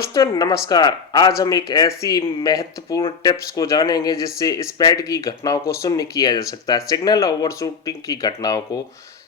दोस्तों नमस्कार। आज हम एक ऐसी महत्वपूर्ण टिप्स को जानेंगे जिससे स्पैड की घटनाओं को शून्य किया जा सकता है। सिग्नल ओवरशूटिंग की घटनाओं को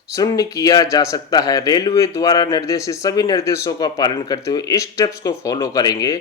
शून्य किया जा सकता है। रेलवे द्वारा निर्देशित सभी निर्देशों का पालन करते हुए इस टिप्स को फॉलो करेंगे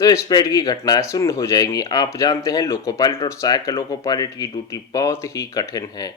तो स्पैड की घटनाएं शून्य हो जाएंगी। आप जानते हैं लोको पायलट और सहायक लोको पायलट की ड्यूटी बहुत ही कठिन है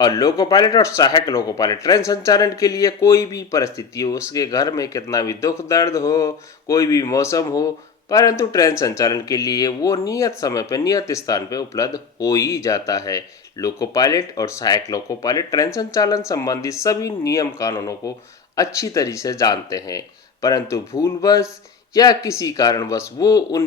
और लोको पायलट और सहायक लोको पायलट ट्रेन संचालन के लिए कोई भी परिस्थिति हो, उसके घर में कितना भी दुख दर्द हो, कोई भी मौसम हो, परंतु ट्रेन संचालन के लिए वो नियत समय पर नियत स्थान पर उपलब्ध हो ही जाता है। लोको पायलट और सहायक लोको पायलट ट्रेन संचालन संबंधी सभी नियम कानूनों को अच्छी तरीके से जानते हैं, परंतु भूलवश या किसी कारणवश वो उन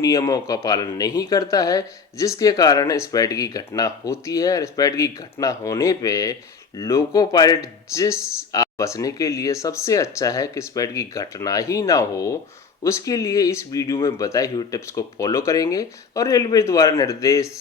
नियमों का पालन नहीं करता है, जिसके कारण स्पैड की घटना होती है। और स्पैड की घटना होने पे लोको पायलट जिस आप बचने के लिए सबसे अच्छा है कि स्पैड की घटना ही ना हो, उसके लिए इस वीडियो में बताई हुई टिप्स को फॉलो करेंगे और रेलवे द्वारा निर्देश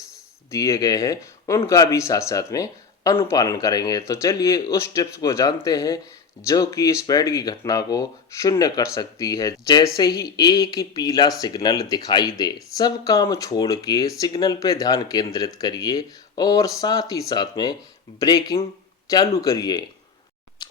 दिए गए हैं उनका भी साथ साथ में अनुपालन करेंगे। तो चलिए उस टिप्स को जानते हैं जो कि स्पैड की घटना को शून्य कर सकती है। जैसे ही एक पीला सिग्नल दिखाई दे, सब काम छोड़ के सिग्नल पे ध्यान केंद्रित करिए और साथ ही साथ में ब्रेकिंग चालू करिए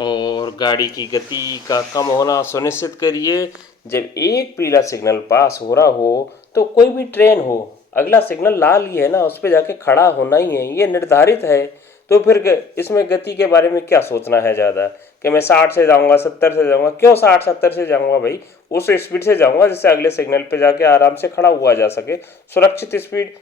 और गाड़ी की गति का कम होना सुनिश्चित करिए। जब एक पीला सिग्नल पास हो रहा हो तो कोई भी ट्रेन हो, अगला सिग्नल लाल ही है ना, उस पर जाके खड़ा होना ही है, ये निर्धारित है। तो फिर इसमें गति के बारे में क्या सोचना है ज़्यादा कि मैं 60 से जाऊंगा 70 से जाऊंगा। क्यों 60-70 से जाऊंगा भाई, उस स्पीड से जाऊंगा जिससे अगले सिग्नल पे जाके आराम से खड़ा हुआ जा सके। सुरक्षित स्पीड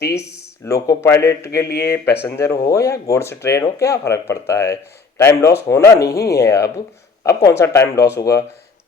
30। लोको पायलट के लिए पैसेंजर हो या गुड्स ट्रेन हो, क्या फर्क पड़ता है, टाइम लॉस होना नहीं है। अब कौन सा टाइम लॉस होगा।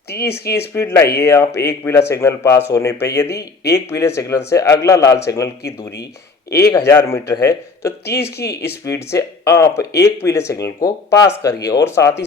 30 की स्पीड लाइए आप एक पीला सिग्नल पास होने पे। यदि एक पीले सिग्नल से अगला लाल सिग्नल की दूरी 1000 मीटर है तो 30 की स्पीड से आप एक पीले सिग्नल को पास करिए और साथ ही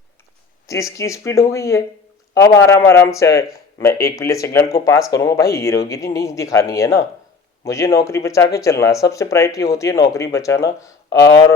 30 की स्पीड हो गई है। अब आराम आराम से मैं एक पीले सिग्नल को पास करूंगा। भाई हीरोगिरी नहीं दिखानी है ना, मुझे नौकरी बचा के चलना है। सबसे प्रायोरिटी होती है नौकरी बचाना और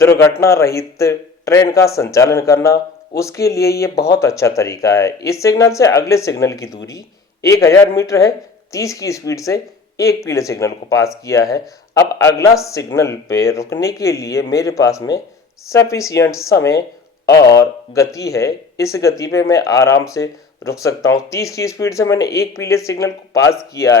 दुर्घटना रहित ट्रेन का संचालन करना। उसके लिए ये बहुत अच्छा तरीका है। इस सिग्नल से अगले सिग्नल की दूरी 1000 मीटर है। 30 की स्पीड से एक पीले सिग्नल को पास किया है। अब अगला सिग्नल पे रुकने के लिए मेरे पास में सफिशियंट समय और गति है। इस गति पे मैं आराम से रुक सकता हूँ। 30 की स्पीड से मैंने एक पीले सिग्नल को पास किया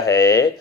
है।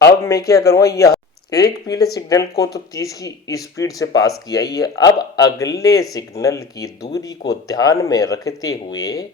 अब मैं क्या करूँगा, यहाँ एक पीले सिग्नल को तो 30 की स्पीड से पास किया ही है। अब अगले सिग्नल की दूरी को ध्यान में रखते हुए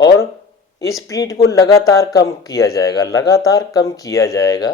और स्पीड को लगातार कम किया जाएगा, लगातार कम किया जाएगा।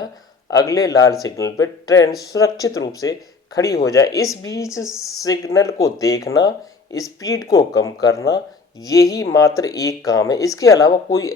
अगले लाल सिग्नल पे ट्रेन सुरक्षित रूप से खड़ी हो जाए। इस बीच सिग्नल को देखना, स्पीड को कम करना, यही मात्र एक काम है। इसके अलावा कोई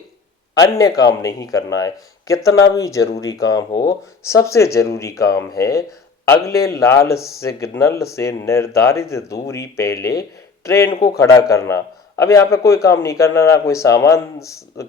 अन्य काम नहीं करना है। कितना भी जरूरी काम हो, सबसे जरूरी काम है अगले लाल सिग्नल से निर्धारित दूरी पहले ट्रेन को खड़ा करना। अब यहाँ पे कोई काम नहीं करना, ना कोई सामान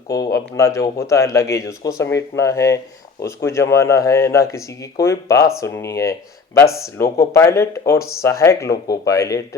को अपना जो होता है लगेज उसको समेटना है, उसको जमाना है, ना किसी की कोई बात सुननी है। बस लोको पायलट और सहायक लोको पायलट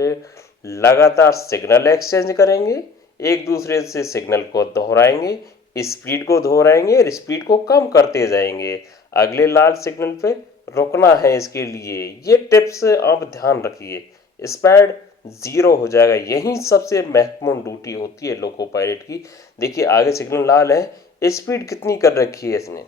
लगातार सिग्नल एक्सचेंज करेंगे, एक दूसरे से सिग्नल को दोहराएंगे, स्पीड को दोहराएंगे और स्पीड को कम करते जाएंगे। अगले लाल सिग्नल पे रुकना है। इसके लिए ये टिप्स आप ध्यान रखिए, स्पीड 0 हो जाएगा। यही सबसे महत्वपूर्ण ड्यूटी होती है लोको पायलट की। देखिए आगे सिग्नल लाल है, स्पीड कितनी कर रखी है इसने,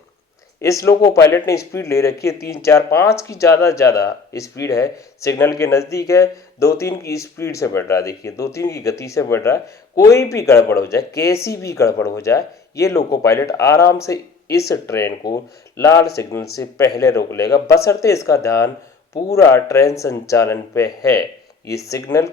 इस लोको पायलट ने स्पीड ले रखी है 3, 4, 5 की ज़्यादा स्पीड है। सिग्नल के नज़दीक है, 2-3 की स्पीड से बढ़ रहा है। देखिए 2-3 की गति से बढ़ रहा है। कोई भी गड़बड़ हो जाए, कैसी भी गड़बड़ हो जाए, ये लोको पायलट आराम से इस ट्रेन को लाल सिग्नल से पहले रोक लेगा, बशर्ते इसका ध्यान पूरा ट्रेन संचालन पे है। ये सिग्नल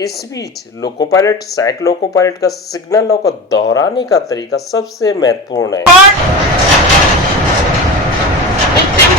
इस बीच लोको पायलट सहायक लोको पायलट का सिग्नलों को दोहराने का तरीका सबसे महत्वपूर्ण है।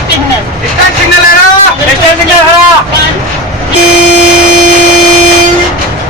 सिग्नल है ना, सिग्नल है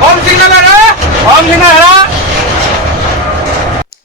होम सिग्नल है ना, होम सिग्नल है ना।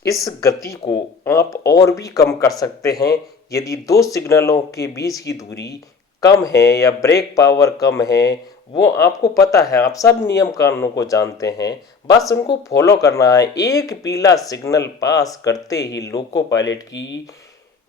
इस गति को आप और भी कम कर सकते हैं। यदि दो सिग्नलों के बीच की दूरी कम है या ब्रेक पावर कम है, वो आपको पता है, आप सब नियम कानूनों को जानते हैं, बस उनको फॉलो करना है। एक पीला सिग्नल पास करते ही लोको पायलट की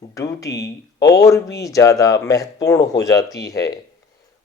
ड्यूटी और भी ज़्यादा महत्वपूर्ण हो जाती है।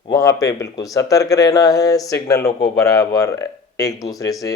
वहाँ पे बिल्कुल सतर्क रहना है, सिग्नलों को बराबर एक दूसरे से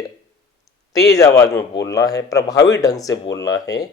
तेज आवाज़ में बोलना है, प्रभावी ढंग से बोलना है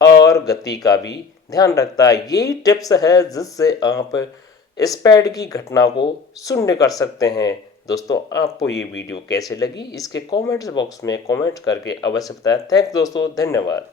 और गति का भी ध्यान रखता है। यही टिप्स है जिससे आप स्पैड की घटना को शून्य कर सकते हैं। दोस्तों, आपको ये वीडियो कैसे लगी इसके कमेंट्स बॉक्स में कमेंट करके अवश्य बताएं। थैंक्स दोस्तों, धन्यवाद।